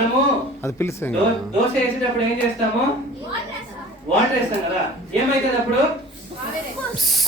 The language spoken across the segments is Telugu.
మనము అది పిలుస్తాం దోశ వేసేటప్పుడు ఏం చేస్తాము? వాటర్ వేస్తాం కదా. ఏమైతుంది అప్పుడు?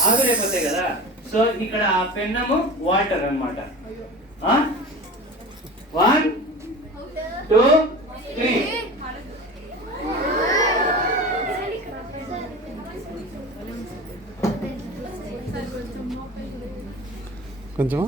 ఆవిరైపోతాయి కదా. సో ఇక్కడ ఆ పెన్నము వాటర్ అన్నమాట. 1 2 3. కొంచెమా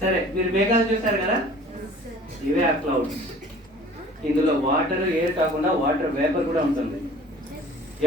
సరే, మీరు మేఘాలు చూస్తారు కదా, ఇవే ఆ క్లౌడ్స్. ఇందులో వాటర్, ఎయిర్ కాకుండా వాటర్ వేపర్ కూడా ఉంటుంది.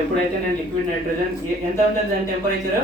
ఎప్పుడైతే నేను లిక్విడ్ నైట్రోజన్ ఎంత ఉంటుంది దాని టెంపరేచర్?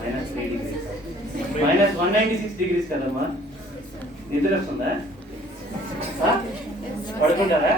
-3 degrees, -196 degrees కదమ్మా. నిద్ర వస్తుందా? పడుకుంటారా?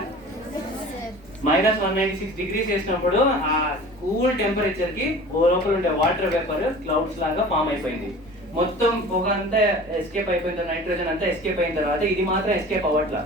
-196 degrees వేసినప్పుడు ఆ కూల్ టెంపరేచర్ కి లోపల ఉండే వాటర్ వేపర్ క్లౌడ్స్ లాగా ఫామ్ అయిపోయింది. మొత్తం పొగ అంతా ఎస్కేప్ అయిపోయిన నైట్రోజన్ అంతా ఎస్కేప్ అయిన తర్వాత ఇది మాత్రం ఎస్కేప్ అవ్వట్లా.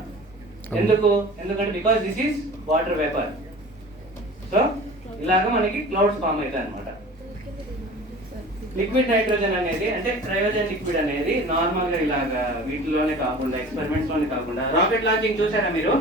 ఎందుకంటే because this is water vapour. So ఇలాగా మనకి క్లౌడ్స్ ఫామ్ అవుతాయి అన్నమాట. లిక్విడ్ నైట్రోజన్ అనేది అంటే క్రయోజన్ లిక్విడ్ అనేది నార్మల్ గా ఇలాగా వీటిలోనే కాకుండా ఎక్స్పెరిమెంట్స్ లోనే కాకుండా రాకెట్ లాంచింగ్ చూసారా మీరు?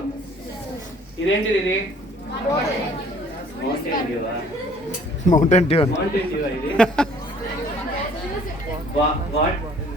ఇదేంటిది? ఇది మౌంటైన్ డ్యూ ఇది.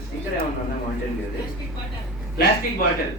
స్టిక్కర్ ఏమన్నా మౌంటైన్ డ్యూ? ప్లాస్టిక్ బాటిల్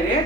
ఇది.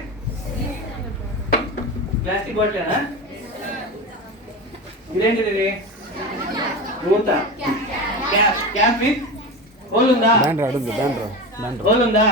ప్లాస్టిక్ బాటిలేనా? ఇదేంటిది? ఇది మూత. క్యాప్ విత్ హోల్ ఉందా? హోల్ ఉందా?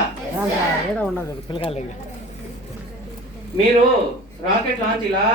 మీరు రాకెట్ లాంచ్ ఇలా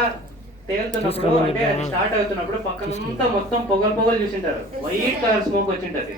తేలుతున్నప్పుడు అంటే అది స్టార్ట్ అవుతున్నప్పుడు పక్కనంతా మొత్తం పొగలు చూసింటారు. వైట్ కలర్ స్మోక్ వచ్చింటది.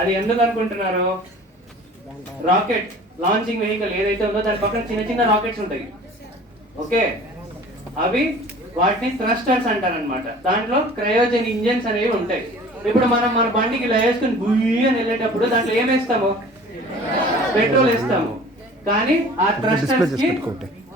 అది ఎందుకు అనుకుంటున్నారు? రాకెట్ లాంచింగ్ వెహికల్ ఏదైతే ఉందో దాని పక్కన చిన్న చిన్న రాకెట్స్ ఉంటాయి. ఓకే, అవి వాటిని థ్రస్టర్స్ అంటారనమాట. దాంట్లో క్రయోజన్ ఇంజన్స్ అనేవి ఉంటాయి. ఇప్పుడు మనం మన బండికి ఇలా వేసుకుని బుయ్యి అని వెళ్ళేటప్పుడు దాంట్లో ఏం వేస్తాము? పెట్రోల్ వేస్తాము. కానీ ఆ థ్రస్టర్స్ కి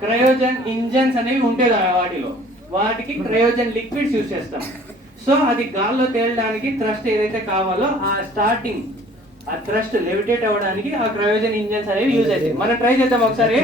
క్రయోజన్ ఇంజన్స్ అనేవి ఉంటాయి. వాటికి క్రయోజన్ లిక్విడ్స్ యూజ్ చేస్తాం. సో అది గాల్లో తేలడానికి థ్రస్ట్ ఏదైతే కావాలో ఆ స్టార్టింగ్ ఆ థ్రస్ట్ లెవిటేట్ అవ్వడానికి ఆ క్రయోజన్ ఇంజన్స్ అనేవి యూజ్ అవుతాయి. మనం ట్రై చేద్దాం ఒకసారి.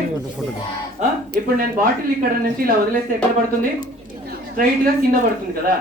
ఇప్పుడు నేను బాటిల్ ఇక్కడ నుంచి ఇలా వదిలేస్తే ఎక్కడ పడుతుంది? స్ట్రైట్ గా కింద పడుతుంది కదా.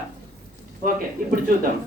ఓకే, ఇప్పుడు చూద్దాం.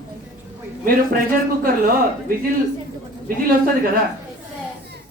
మీరు ప్రెషర్ కుక్కర్ లో విజిల్ వస్తుంది కదా,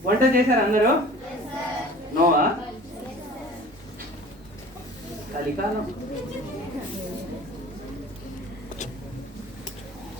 వంట చేశారు అందరూ? నోవా? కలికాలం.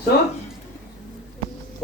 సో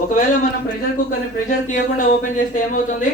ఒకవేళ మనం ప్రెషర్ కుక్కర్ ని ప్రెషర్ తీయకుండా ఓపెన్ చేస్తే ఏమవుతుంది?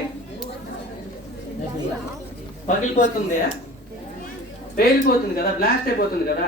పగిలిపోతుంది, పేలిపోతుంది కదా, బ్లాస్ట్ అయిపోతుంది కదా.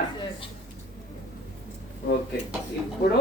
ఓకే, ఇప్పుడు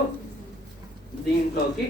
దీంట్లోకి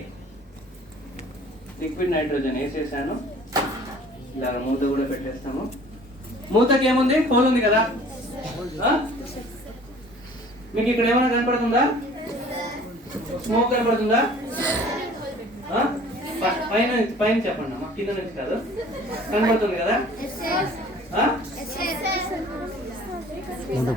లిక్విడ్ నైట్రోజన్ వేసేసాను. ఇలా మూత కూడా పెట్టేస్తాము. మూతకి ఏముంది? హోల్ ఉంది కదా. మీకు ఇక్కడ ఏమైనా కనపడుతుందా? స్మోక్ కనపడుతుందా? పైన చెప్పండి అమ్మా, కింద నుంచి కాదు. కనపడుతుంది కదా.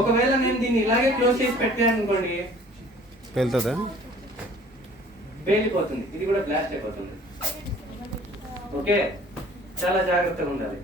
ఒకవేళ నేను దీన్ని ఇలాగే క్లోజ్ చేసి పెట్టాను అనుకోండి, పేలిపోతుంది. ఇది కూడా బ్లాస్ట్ అయిపోతుంది. ఓకే, చాలా జాగ్రత్తగా ఉండాలి.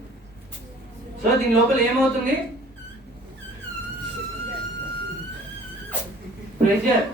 సో దీని లోపల ఏమవుతుంది? ప్రెషర్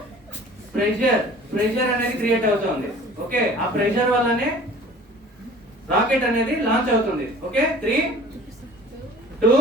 అనేది క్రియేట్ అవుతుంది. ఓకే, ఆ ప్రెషర్ వల్లనే రాకెట్ అనేది లాంచ్ అవుతుంది. ఓకే, 3 2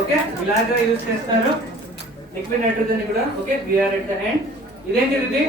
ఓకే, ఇలాగా యూజ్ చేస్తారు లిక్విడ్ నైట్రోజన్ కూడా. Okay, we are at the end. ఇదేంటిది? ఇది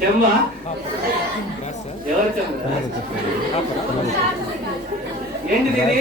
చెంబా? ఎవరు చెంబా? ఏంటిది ఇది?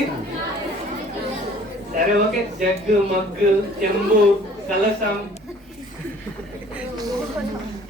సరే, ఓకే, జగ్గు, మగ్గు, చెంబు, కలసం.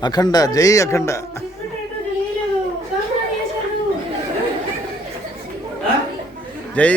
అఖండ, జై అఖండ. జై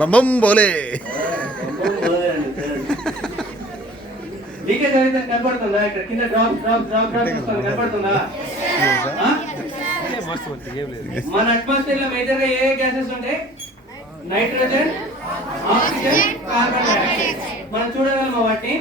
బంబం బోలే. లీకేజ్ అయితే కనపడుతుందా? ఇక్కడ కింద డ్రాప్ డ్రాప్ డ్రాప్ డ్రాప్ వస్తుంది, కనపడుతుందా? మన అట్మాస్ఫియర్ లో మేజర్ గా ఏ గ్యాసెస్ ఉంటాయి? Nitrogen, oxygen, carbon dioxide. మనం చూడగలమా వాటిని?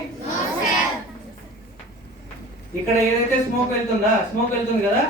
ఇక్కడ ఏదైతే స్మోక్ వెళ్తుంది కదా,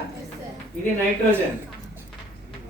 ఇది నైట్రోజన్.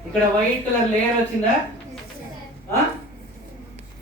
ఇక్కడ వైట్ కలర్ లేయర్ వచ్చిందా?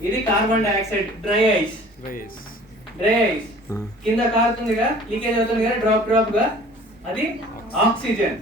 ఇది కార్బన్ డైఆక్సైడ్, డ్రై ఐస్. కింద కారుతుందిగా, లీకేజ్ అవుతుంది కదా డ్రాప్ డ్రాప్ గా, అది ఆక్సిజన్.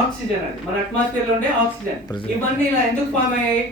ఆక్సిజన్ అది మన అట్మాస్ఫియర్ లో ఉండే ఆక్సిజన్. ఇవన్నీ ఇలా ఎందుకు ఫామ్ అయ్యాయి?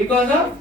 Because of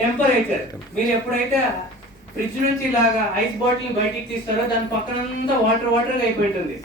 temperature. మీరు ఎప్పుడైతే ఫ్రిడ్జ్ నుంచి ఇలాగా ఐస్ బాటిల్ బయటికి తీస్తారో దాని పక్కనంతా వాటర్ వాటర్ గా అయిపోయింటుంది.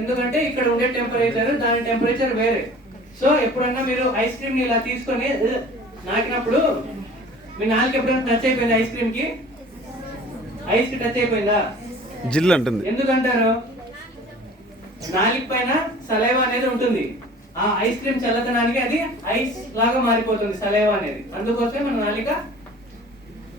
ఎందుకంటే ఇక్కడ ఉండే టెంపరేచర్, దాని టెంపరేచర్ వేరే. సో ఎప్పుడైనా మీరు ఐస్ క్రీమ్ ని ఇలా తీసుకొని నాకినప్పుడు మీ నాలుగు ఎప్పుడైనా టచ్ అయిపోయింది ఐస్ క్రీమ్ కి? ఐస్ కి టచ్ అయిపోయిందా? జిల్ అంటుంది. ఎందుకంటారు? నాలుగు పైన సలైవా అనేది ఉంటుంది. ఆ ఐస్ క్రీమ్ చల్లదనానికి అది ఐస్ లాగా మారిపోతుంది సలైవా అనేది. అందుకోసమే మన నాలిక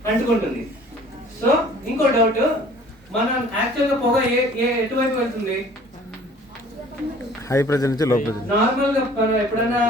అంటుకుంటుంది. సో ఇంకో డౌట్, మనం యాక్చువల్ గా పొగ ఎటువైపు వెళ్తుంది? హై ప్రెజర్ నుంచి లో ప్రెజర్. నార్మల్ గా మనం ఎప్పుడైనా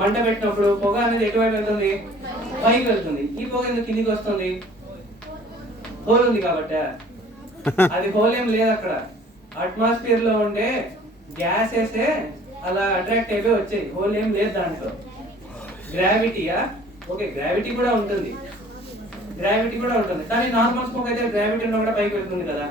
మంట పెట్టినప్పుడు పొగ అనేది ఎటువైపు వెళ్తుంది? పైకి వెళ్తుంది. ఈ పొగ ఎందుకు కిందికి వస్తుంది? హోల్ ఉంది కాబట్టి. అది హోల్ ఏం లేదు అక్కడ. అట్మాస్ఫియర్ లో ఉండే గ్యాసెస్ అలా అట్రాక్ట్ అయిపోయి వచ్చాయి. హోల్ ఏం లేదు దాంట్లో. గ్రావిటీయా? ఓకే, గ్రావిటీ కూడా ఉంటుంది, కానీ నార్మల్ స్మోక్ అయితే గ్రావిటీ ఉన్నా కూడా పైకి వెళ్తుంది కదా.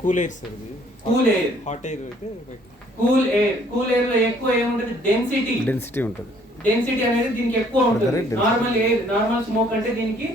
కూల్ ఎయిర్ సార్ ఇది. కూల్ ఎయిర్, హాట్ ఎయిర్ అయితే కూల్ ఎయిర్ లో ఎక్కువ ఏముంటుంది? డెన్సిటీ ఉంటుంది. డెన్సిటీ అనేది దీనికి ఎక్కువ ఉంటుంది. నార్మల్ స్మోక్ అంటే దీనికి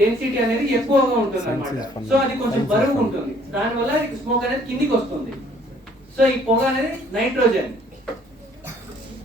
డెన్సిటీ అనేది ఎక్కువగా ఉంటుంది అన్నమాట. సో అది కొంచెం బరువు ఉంటుంది, దానివల్ల స్మోక్ అనేది కిందికి వస్తుంది. సో ఈ పొగ అనేది నైట్రోజన్.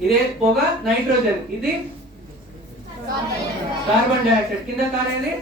ఇదే పొగ నైట్రోజన్, ఇది కార్బన్ డైఆక్సైడ్. కింద కానేది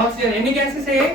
ఆక్సిజన్. ఎన్ని గ్యాసెస్ అయ్యాయి?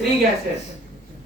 3 గ్యాసెస్.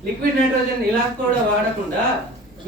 లిక్విడ్ నైట్రోజన్ ఇలా కూడా వాడకుండా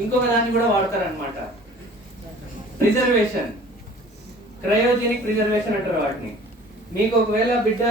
ఇంకొక దాన్ని కూడా వాడతారనమాట, ప్రిజర్వేషన్. క్రయోజెనిక్ ప్రిజర్వేషన్ అంటారు వాటిని. మీకు ఒకవేళ బిడ్డ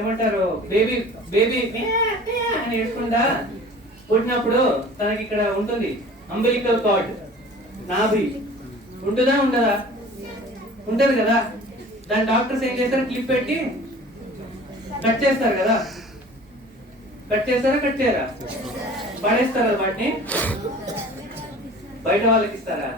ఏమంటారు, బేబీ అని ఏడ్చుకుంటా పుట్టినప్పుడు తనకి ఇక్కడ ఉంటుంది అంబిలికల్ కార్డ్, నాభి. ఉంటుందా ఉండదా? ఉంటది కదా. దాని డాక్టర్స్ ఏం చేస్తారు? క్లిప్ పెట్టి కట్ చేస్తారు కదా. కట్ చేస్తారా? కట్ చేయరా? పడేస్తారా? వాటిని బయట వాళ్ళకి ఇస్తారా?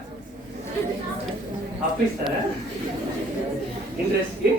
అప్పిస్తారా ఇంట్రెస్ట్ కి?